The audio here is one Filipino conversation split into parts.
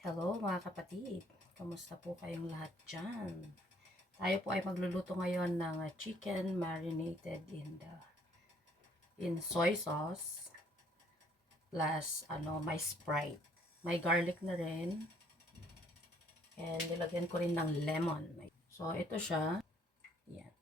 Hello mga kapatid, kamusta po kayong lahat dyan? Tayo po ay magluluto ngayon ng chicken marinated in soy sauce plus may Sprite. May garlic na rin and nilagyan ko rin ng lemon. So ito siya. Yan.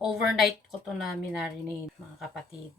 Overnight ko to na minarinate mga kapatid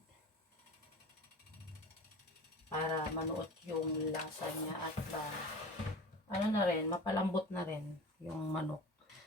para manuot yung lasa niya at na rin, mapalambot na rin yung manok.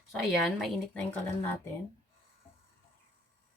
So, ayan, mainit na yung kalan natin.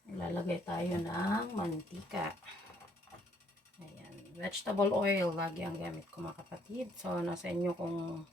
Ilalagay tayo ng mantika. Ayan, vegetable oil, lagi ang gamit ko mga kapatid. So, nasa inyo kung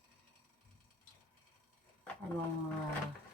anong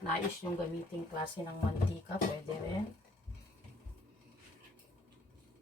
nais yung gamiting klase ng mantika, pwede rin.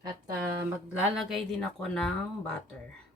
At maglalagay din ako ng butter.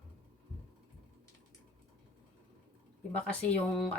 Iba kasi yung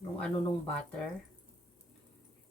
nung butter.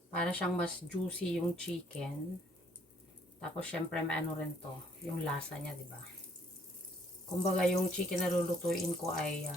Para siyang mas juicy yung chicken. Tapos syempre may rin to, yung lasa niya, 'di ba? Kumbaga yung chicken na lulutuin ko ay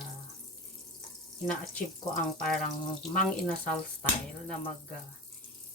ina-achieve ko ang parang MANG INASAL style na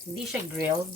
hindi siya grilled.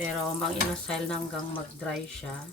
Pero MANG INASAL na hanggang mag-dry siya.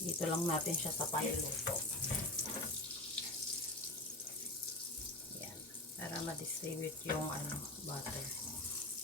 Dito lang natin siya sa panluto. Para ma-distribute yung butter.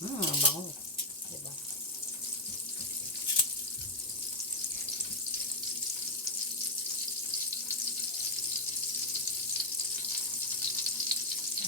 Ang bango. Diba?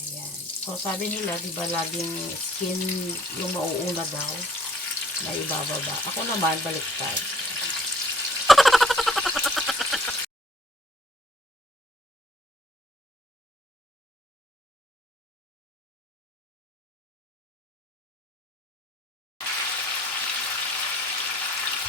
Ayan. So, sabi nila, diba laging skin yung mauuna daw na ibababa. Ako naman, baliktad.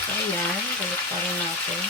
So, ayan. Balik pa rin natin.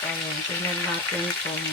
So, ayan. Tingnan natin kung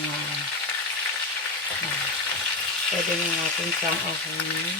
pwede na natin siyang ahunin.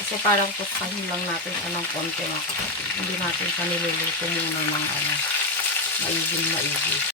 Kasi parang pustahin lang natin ng konti mga kapatid. Hindi natin siya niluluto muna ng maigi.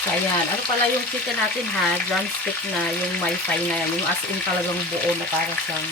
So, ayan. Ano pala yung chicken natin ha? Drumstick na, yung may fry na yan. Yung as in talagang buo na para siyang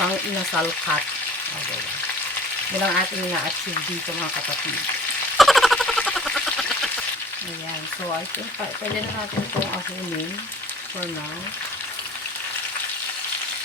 MANG INASAL cut. Okay. Yun ang ating na-achieve dito mga kapatid. Ayan. So, I think pwede na natin itong ahunin for now.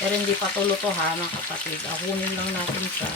Pero hindi pa tulo to ha mga kapatid. Ahunin lang natin siya.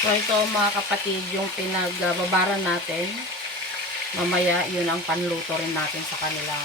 So, ito mga kapatid, yung pinagbabaran natin. Mamaya, yun ang panluto rin natin sa kanila.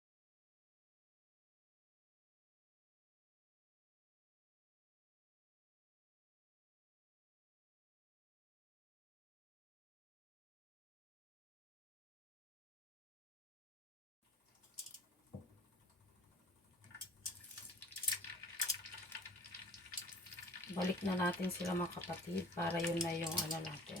Balik na natin sila mga kapatid para yun na yung natin.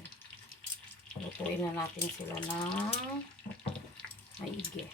Lutuin na natin sila ng maigi.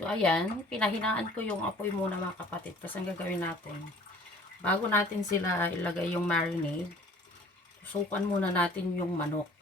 So, ayan. Pinahinaan ko yung apoy muna mga kapatid. Kasi ang gagawin natin, bago natin sila ilagay yung marinade, tusukan muna natin yung manok.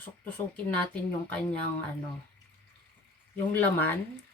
Tusok-tusukin natin yung kanyang yung laman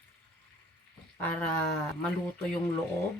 para maluto yung loob.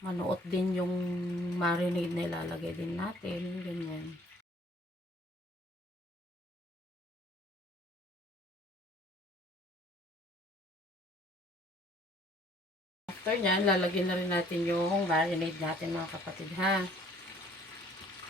Manuot din yung marinade na ilalagay din natin. Ganyan. After nyan, lalagyan na rin natin yung marinade natin mga kapatid ha.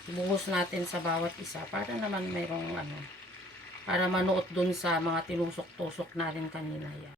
Ibuhos natin sa bawat isa para naman mayroong para manuot dun sa mga tinusok-tusok natin kanina yan.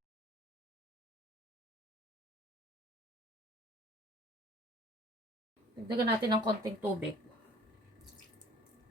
Dagdagan natin ng konting tubig.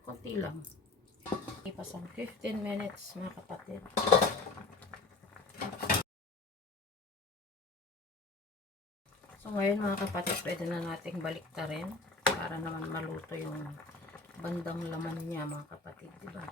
Konti lang. Ipasang 15 minutes mga kapatid. So ngayon mga kapatid, pwede na nating baliktarin para naman maluto yung bandang laman niya mga kapatid, diba?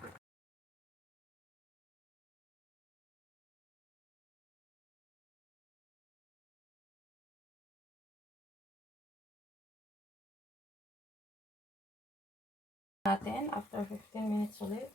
Natin after 15 minutes ulit.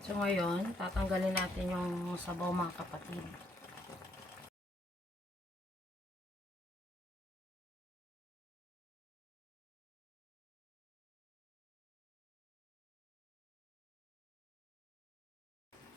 So ngayon, tatanggalin natin yung sabaw mga kapatid.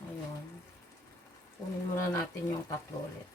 Ngayon, kunin muna natin yung tatlo ulit.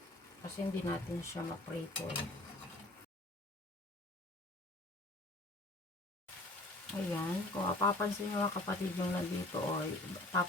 Kasi hindi natin siya maprito eh. Ayan, kung mapapansin nyo mga kapatid yung nandito o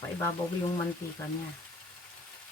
ibabaw yung mantika niya.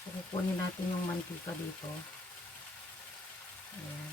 So, kukunin natin yung mantika dito. Ayan.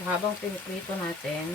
So, habang piniprito natin,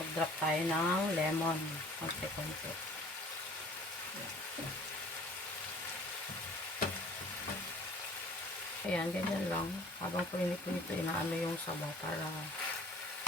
pag-drop tayo ng lemon. Konti-konti. Ayan, ganyan lang. Habang piniprito, inaano yung sabaw para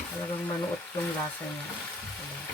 talagang manuot yung lasa niya. Ayan.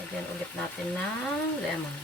Lagyan ulit natin ng lemon.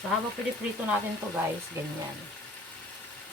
So, habang piniprito natin to guys, ganyan.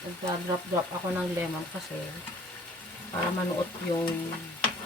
Nagda-drop ako ng lemon kasi para manuot yung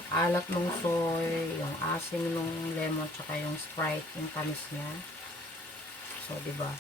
alat ng soy, yung asim ng lemon, tsaka yung Sprite, yung tamis niya. So, diba?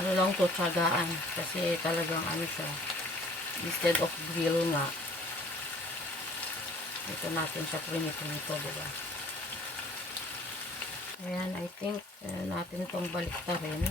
Ano lang to, tsagaan. Kasi talagang ano siya, instead of grill nga, ito natin siya priniprito, diba? Ayan, I think natin itong baliktarin.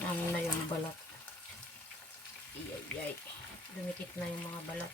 Ano na yung balat. Iyay. Dumikit na yung mga balat.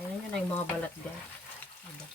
Ayan yun na yung mga balat guys. Diba?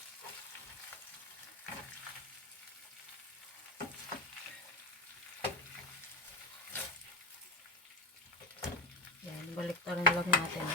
Ayan, baliktarin lang natin.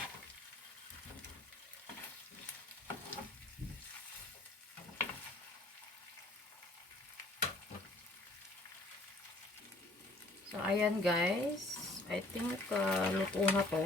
So, ayan guys. I think luto na to.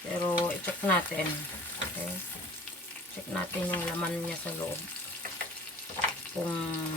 Pero, i-check natin. Okay? Check natin yung laman niya sa loob. Kung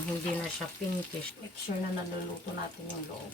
hindi na siya pinkish, make sure na naluluto natin yung loob.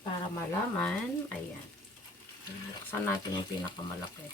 Para malaman, ayan. Buksan natin yung pinakamalaki.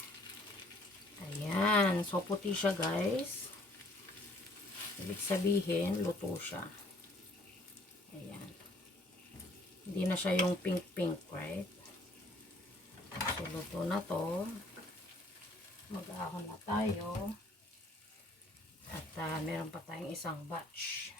Ayan. So, puti siya guys. Ibig sabihin, luto siya. Ayan. Hindi na siya yung pink-pink, right? So, luto na to. Mag-ahon na tayo. At meron pa tayong isang batch.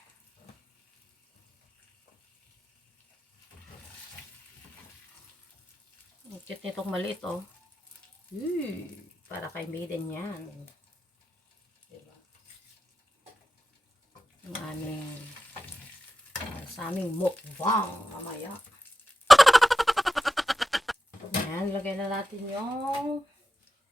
Ang cute nitong maliit, oh. Para kay maiden yan. Diba? Ang aming sa aming mukbang mamaya. Ayan, lagay na natin yung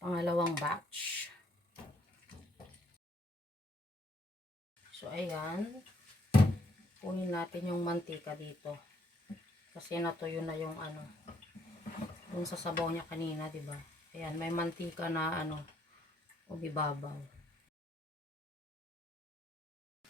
pangalawang batch. So, ayan. Kunin natin yung mantika dito. Kasi natuyo na yung ano, yung sa sabaw niya kanina, diba? Ayan, may mantika na ano, umibabaw.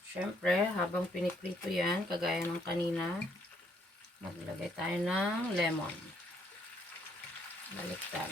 Siyempre, habang piniprito yan, kagaya ng kanina, maglagay tayo ng lemon. Baliktad.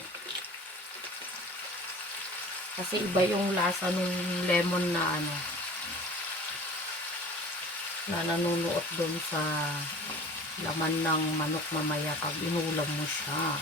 Kasi iba yung lasa nung lemon na ano, na nanunuot doon sa laman ng manok mamaya pag inulam mo siya.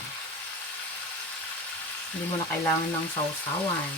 Hindi mo na kailangan ng sausawan.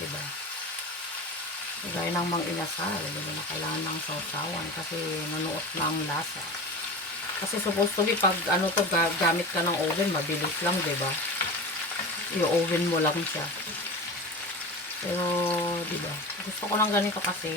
Diba? Gaya ng mang inasal, hindi mo na kailangan ng sausawan kasi nanuot na ang lasa. Kasi supposed to be pag ano to, gamit ka ng oven, mabilis lang, diba? I-oven mo lang siya. Pero, diba? Gusto ko lang ganito kasi,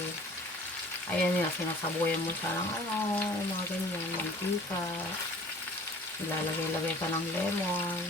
ayan nga, sinasabuyan mo siya ng ano, mga ganyan, mantika. Ilalagay-lagay ka ng lemon.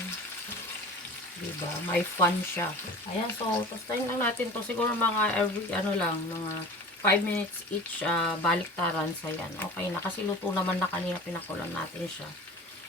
Diba? May fun siya. Ayan, so, tostahin lang natin to. Siguro mga every, ano lang, mga 5 minutes each, baliktaran sa yan. Okay na, kasi luto naman na kanina, pinakulan natin siya.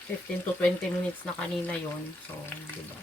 15 to 20 minutes na kanina yon. So, diba?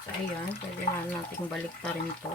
So, ayan, pwede na natin baliktarin to.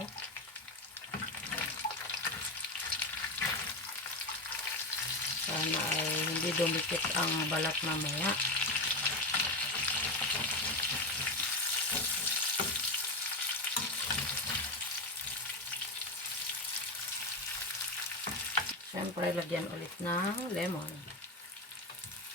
Sana ay hindi dumikit ang balat mamaya. Siyempre, lagyan ulit ng lemon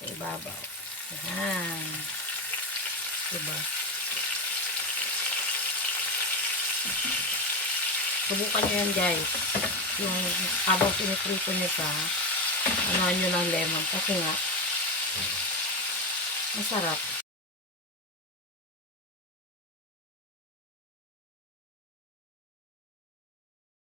sa ibabaw. Ayan. Diba? Subukan nyo yan, guys. Yung habang piniprito nyo siya, anuhan nyo ng lemon. Kasi nga, masarap.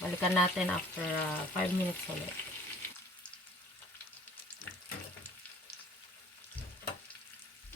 Balikan natin after 5 minutes ulit.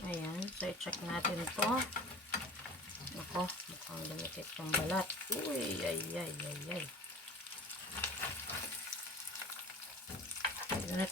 Ayan. So, i-check natin ito. Ako, mukhang dumikit yung balat. Uy, ay, ay, ay, ay.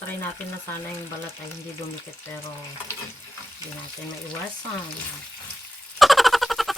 Try natin na sana yung balat ay hindi dumikit, pero hindi natin maiwasan.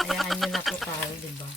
Hayaan nyo na ito tayo, diba?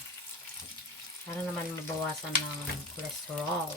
Para naman mabawasan ng cholesterol.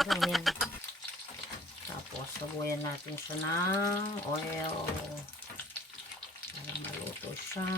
Parang yan. Tapos, sabuyan natin siya ng oil. Para maluto siya.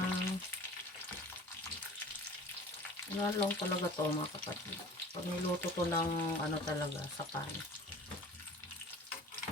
Ano lang talaga to, mga kapatid. Pag niluto to ng ano talaga, sa pan.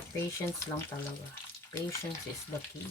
Patience lang talaga. Patience is the key.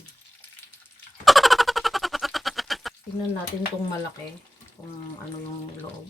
Tingnan natin tong malaki. Kung ano yung loob.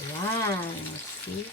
Ayan. See?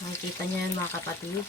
Nakikita nyo yan, mga kapatid.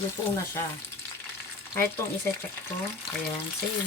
Luto na siya. Kahit itong isa-check ko. Ayan. Same.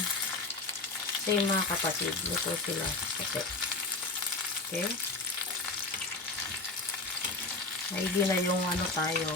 Same, mga kapatid. Luto sila. Okay. Maigi na yung ano tayo.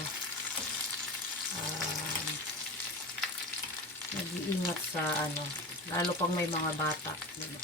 Nag-iingat sa ano. Lalo pag may mga bata. Diba?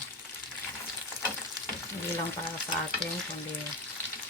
Hindi lang para sa atin, kundi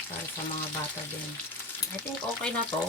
para sa mga bata din. I think okay na to.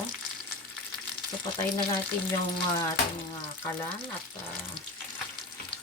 So, patayin na natin yung ating kalan at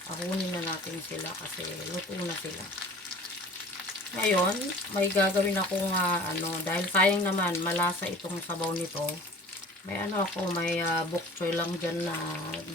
ahunin na natin sila kasi luto na sila. Ngayon, may gagawin akong ano, dahil sayang naman, malasa itong sabaw nito. May ano ako, may bokchoy lang dyan na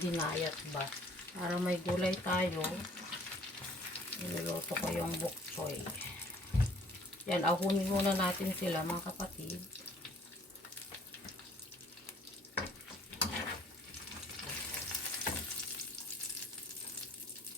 dinayat ba. Para may gulay tayo, niluluto ko yung bokchoy. Yan, ahunin muna natin sila, mga kapatid.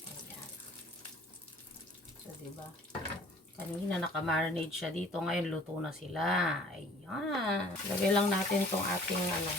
Ayan. So, diba? Kanina nakamarinate siya dito. Ngayon luto na sila. Ayan. Lagay lang natin tong ating ano.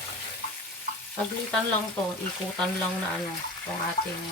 Saglitan lang to. Ikutan lang na ano. Tong ating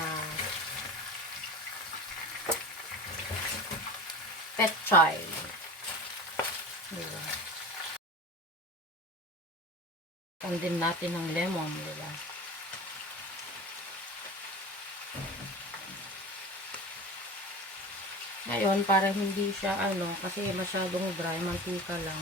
petchay. Diba? Kandin natin ng lemon. Diba? Ngayon, para hindi siya ano, kasi masyadong dry, mantika lang.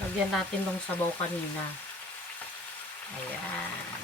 Lagyan natin ng sabaw kanina. Ayan.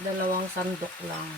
2 sandok lang.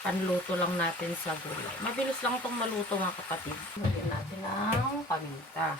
Panluto lang natin sa gulay. Mabilis lang itong maluto, mga kapatid. Lagyan natin ng paminta.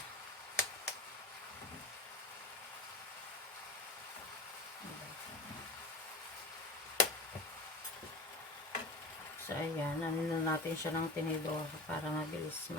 So, ayan. Ano na natin siya ng tinidor para mabilis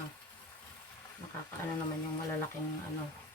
makakaano naman yung malalaking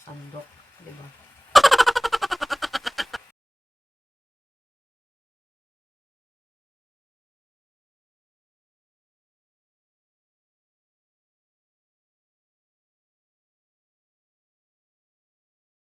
sandok. Diba?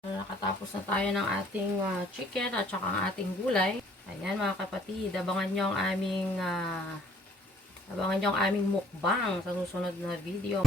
Nakatapos na tayo ng ating chicken at saka ang ating gulay. Ayan mga kapatid, abangan nyo ang aming mukbang sa susunod na video.